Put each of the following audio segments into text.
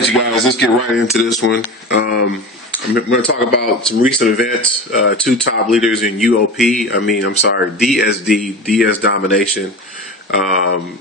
right, you guys, let's get right into this one. I'm going to talk about some recent events. Two top leaders in DSD, DS Domination.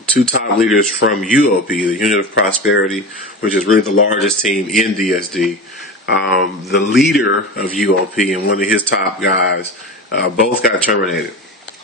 Two top leaders from UOP, the Unit of Prosperity, which is really the largest team in DSD. The leader of UOP and one of his top guys both got terminated.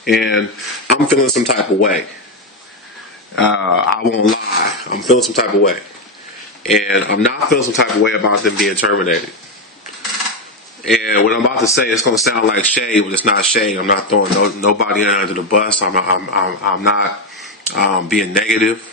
And I'm feeling some type of way. I won't lie. I'm feeling some type of way. And I'm not feeling some type of way about them being terminated. And what I'm about to say, it's going to sound like shade, but it's not shade. I'm not throwing nobody under the bus. I'm not being negative.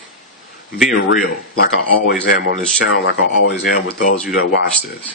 I'm being real, like I always am on this channel, like I always am with those of you that watch this.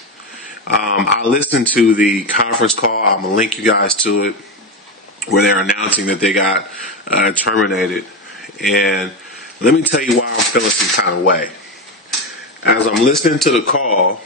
I listened to the conference call. I'm going to link you guys to it, where they're announcing that they got terminated. And let me tell you why I'm feeling some kind of way. As I'm listening to the call,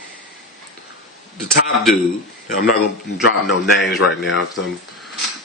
the top dude, I'm not going to drop no names right now because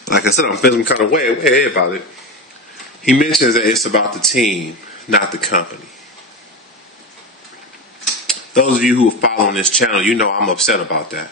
like I said, I'm feeling some kind of way about it. He mentions that it's about the team, not the company. Those of you who are following this channel, you know I'm upset about that.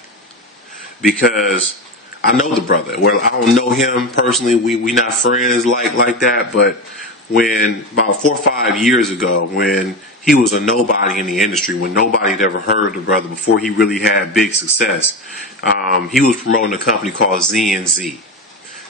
Because I know the brother. Well, I don't know him personally. We not friends like that. But when about 4 or 5 years ago, when he was a nobody in the industry, when nobody had ever heard of the brother before he really had big success, he was promoting a company called Z&Z,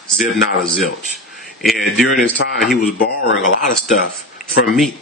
Zip Not a Zilch. And during this time, he was borrowing a lot of stuff from me.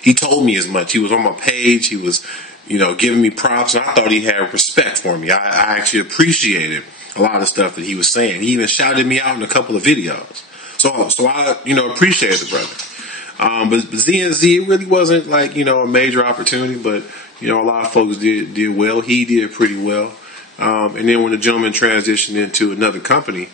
He told me as much. He was on my page. He was, giving me props. And I thought he had respect for me. I actually appreciated a lot of stuff that he was saying. He even shouted me out in a couple of videos. So I, appreciated the brother. But Z&Z, it really wasn't like, a major opportunity, but, a lot of folks did well. He did pretty well. And then when the gentleman transitioned into another company,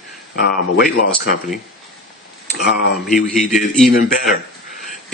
a weight loss company, he did even better.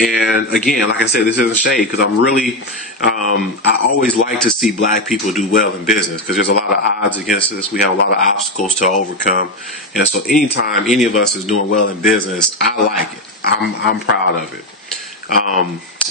And again, like I said, this isn't shade because I'm really, I always like to see black people do well in business because there's a lot of odds against us. We have a lot of obstacles to overcome. And so anytime any of us is doing well in business, I like it. I'm proud of it.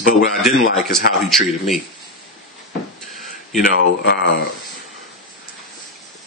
But what I didn't like is how he treated me.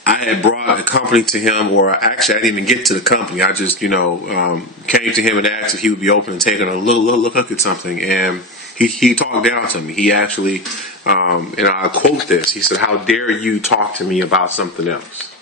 I had brought a company to him, or actually I didn't even get to the company. I just, came to him and asked if he would be open to taking a little look at something. And he talked down to me. He actually, and I quote this, he said, "How dare you talk to me about something else?"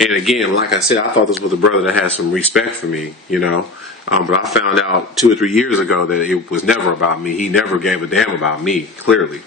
And again, like I said, I thought this was a brother that had some respect for me, but I found out 2 or 3 years ago that it was never about me. He never gave a damn about me, clearly.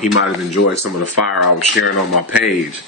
He might have enjoyed some of the fire I was sharing on my page.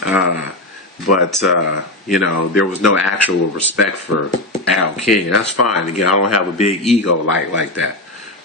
But there was no actual respect for Al King, and that's fine. Again, I don't have a big ego like that,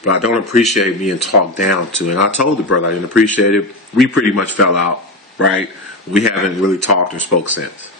but I don't appreciate being talked down to. And I told the brother I didn't appreciate it. We pretty much fell out, right? We haven't really talked or spoke since.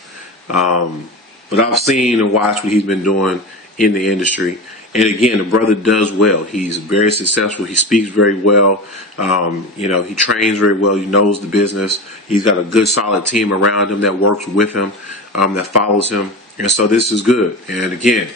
But I've seen and watched what he's been doing in the industry. And again, the brother does well. He's very successful. He speaks very well. He trains very well. He knows the business. He's got a good, solid team around him that works with him, that follows him. And so this is good. And again,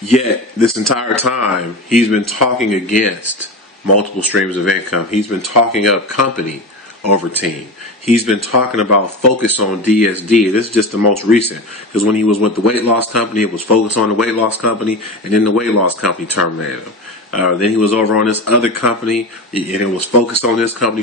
yet this entire time, he's been talking against multiple streams of income. He's been talking up company over team. He's been talking about focus on DSD. This is just the most recent. Because when he was with the weight loss company, it was focused on the weight loss company, and then the weight loss company terminated him. Then he was over on this other company, and it was focused on this company,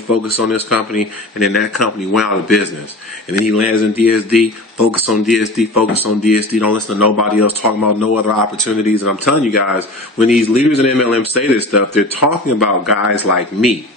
and then that company went out of business. And then he lands in DSD, focus on DSD, don't listen to nobody else talking about no other opportunities. And I'm telling you guys, when these leaders in MLM say this stuff, they're talking about guys like me.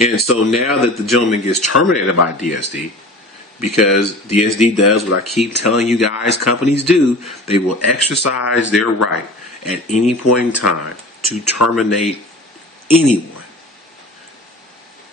And so now that the gentleman gets terminated by DSD, because DSD does what I keep telling you guys companies do, they will exercise their right at any point in time to terminate anyone.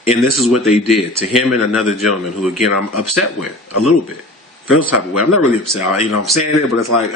And this is what they did to him and another gentleman who, again, I'm upset with a little bit. Feels type of way. I'm not really upset. I'm saying it, but it's like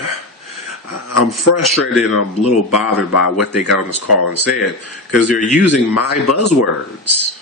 I'm frustrated and I'm a little bothered by what they got on this call and said because they're using my buzzwords.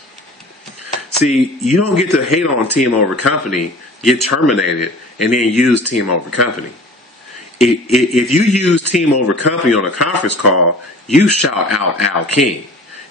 See, you don't get to hate on team over company, get terminated, and then use team over company. If you use team over company on a conference call, you shout out Al King.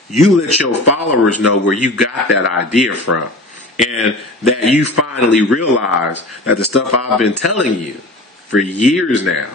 you let your followers know where you got that idea from, and that you finally realize that the stuff I've been telling you for years now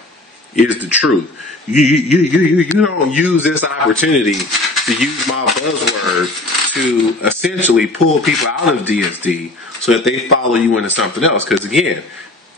is the truth. You don't use this opportunity to use my buzzword to essentially pull people out of DSD so that they follow you into something else. Because again,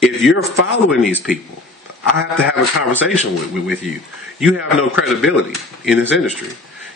if you're following these people, I have to have a conversation with you. You have no credibility in this industry.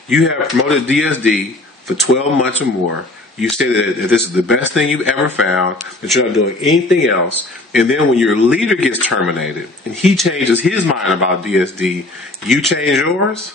You have promoted DSD for 12 months or more. You say that this is the best thing you've ever found, that you're not doing anything else. And then when your leader gets terminated and he changes his mind about DSD, you change yours?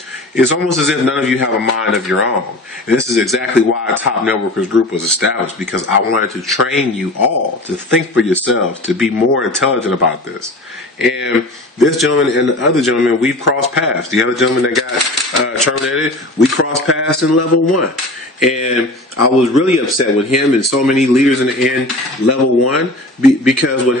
It's almost as if none of you have a mind of your own. And this is exactly why Top Networkers Group was established, because I wanted to train you all to think for yourselves, to be more intelligent about this. And this gentleman and the other gentleman, we've crossed paths. The other gentleman that got terminated, we crossed paths in level 1. And I was really upset with him and so many leaders in level 1 because what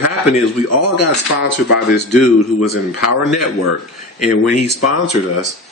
happened is we all got sponsored by this dude who was in Power Network. And when he sponsored us,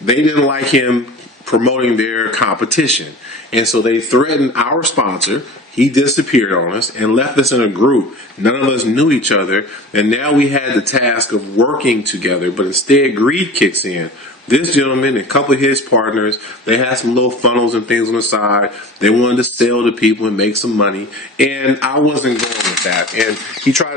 they didn't like him promoting their competition. And so they threatened our sponsor. He disappeared on us and left us in a group. None of us knew each other. And now we had the task of working together. But instead, greed kicks in. This gentleman and a couple of his partners, they had some little funnels and things on the side. They wanted to sell to people and make some money. And I wasn't going with that. And he tried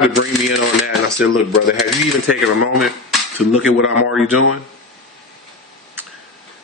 to bring me in on that. And I said, look, brother, have you even taken a moment to look at what I'm already doing?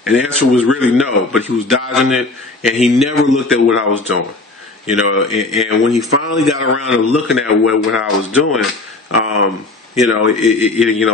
And the answer was really no, but he was dodging it, and he never looked at what I was doing. You know, and when he finally got around to looking at what I was doing,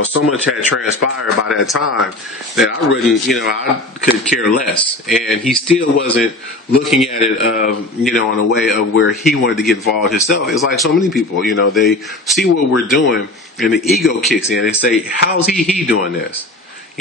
so much had transpired by that time that I could care less. And he still wasn't looking at it, in a way of where he wanted to get involved himself. It's like so many people, they see what we're doing and the ego kicks in and say, how's he doing this?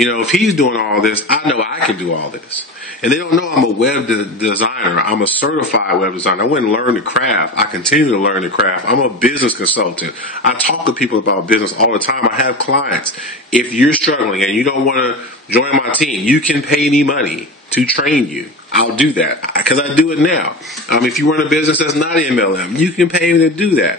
If he's doing all this, I know I can do all this. And they don't know I'm a web designer. I'm a certified web designer. I went and learned the craft. I continue to learn the craft. I'm a business consultant. I talk to people about business all the time. I have clients. If you're struggling and you don't want to join my team, you can pay me money to train you. I'll do that because I do it now. If you run a business that's not MLM, you can pay me to do that.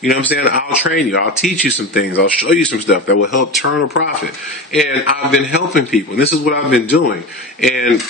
You know what I'm saying? I'll train you. I'll teach you some things. I'll show you some stuff that will help turn a profit. And I've been helping people. And this is what I've been doing. And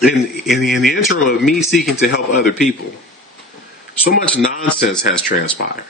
in the interim of me seeking to help other people, so much nonsense has transpired.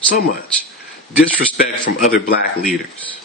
So much disrespect from other black leaders.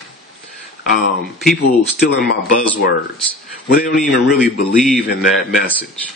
People stealing my buzzwords when they don't even really believe in that message.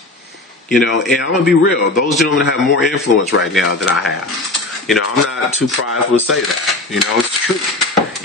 And I'm going to be real. Those gentlemen have more influence right now than I have. I'm not too prideful to say that. It's true.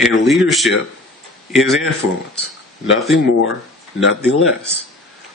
And leadership is influence. Nothing more, nothing less.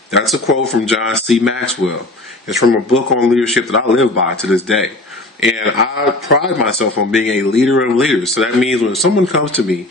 That's a quote from John C. Maxwell. It's from a book on leadership that I live by to this day. And I pride myself on being a leader of leaders. So that means when someone comes to me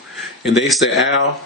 and they say, Al,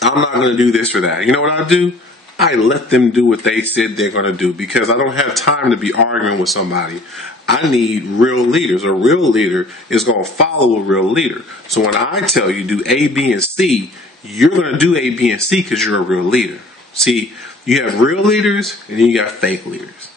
I'm not going to do this or that. You know what I do? I let them do what they said they're going to do because I don't have time to be arguing with somebody. I need real leaders. A real leader is going to follow a real leader. So when I tell you do A, B, and C, you're going to do A, B, and C because you're a real leader. See, you have real leaders and then you got fake leaders.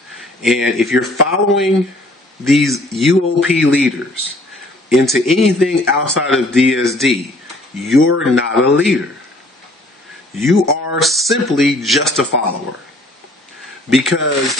And if you're following these UOP leaders into anything outside of DSD, you're not a leader. You are simply just a follower. Because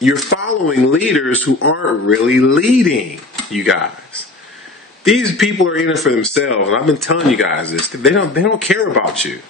you're following leaders who aren't really leading you guys. These people are in it for themselves, and I've been telling you guys this. They don't care about you.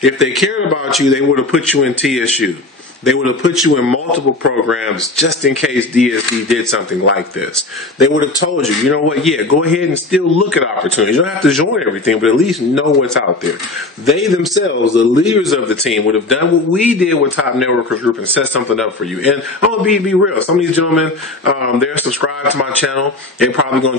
If they cared about you, they would have put you in TSU. They would have put you in multiple programs just in case DSD did something like this. They would have told you, you know what, yeah, go ahead and still look at opportunities. You don't have to join everything, but at least know what's out there. They themselves, the leaders of the team, would have done what we did with Top Networkers Group and set something up for you. And I'm going to be real. Some of these gentlemen, they're subscribed to my channel. They're probably going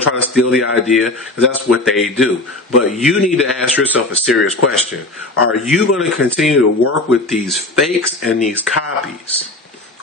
to try to steal the idea because that's what they do. But you need to ask yourself a serious question. Are you going to continue to work with these fakes and these copies?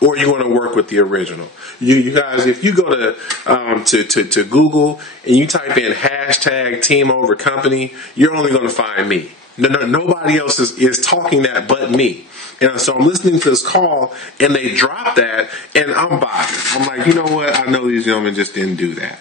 Or you want to work with the original? You guys, if you go to Google and you type in hashtag team over company, you're only going to find me. Nobody else is talking that but me. And so I'm listening to this call, and they drop that, and I'm bothered. I'm like, you know what? I know these gentlemen just didn't do that,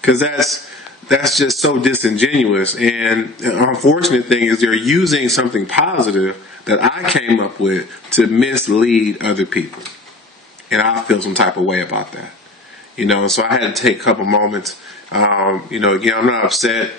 because that's just so disingenuous. And the unfortunate thing is they're using something positive that I came up with to mislead other people, and I feel some type of way about that. So I had to take a couple moments. Again, I'm not upset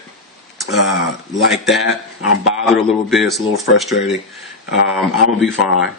like that. I'm bothered a little bit. It's a little frustrating. I'm going to be fine.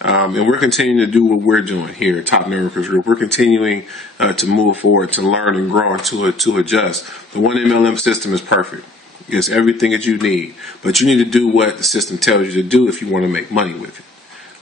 And we're continuing to do what we're doing here at Top Networkers Group. We're continuing to move forward, to learn and grow, and to adjust. The one MLM system is perfect. It's everything that you need. But you need to do what the system tells you to do if you want to make money with it.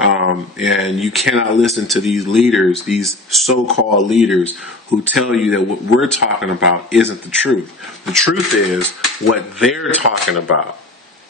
And you cannot listen to these leaders, these so-called leaders, who tell you that what we're talking about isn't the truth. The truth is what they're talking about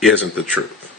isn't the truth.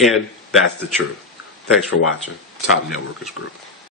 And that's the truth. Thanks for watching Top Networkers Group.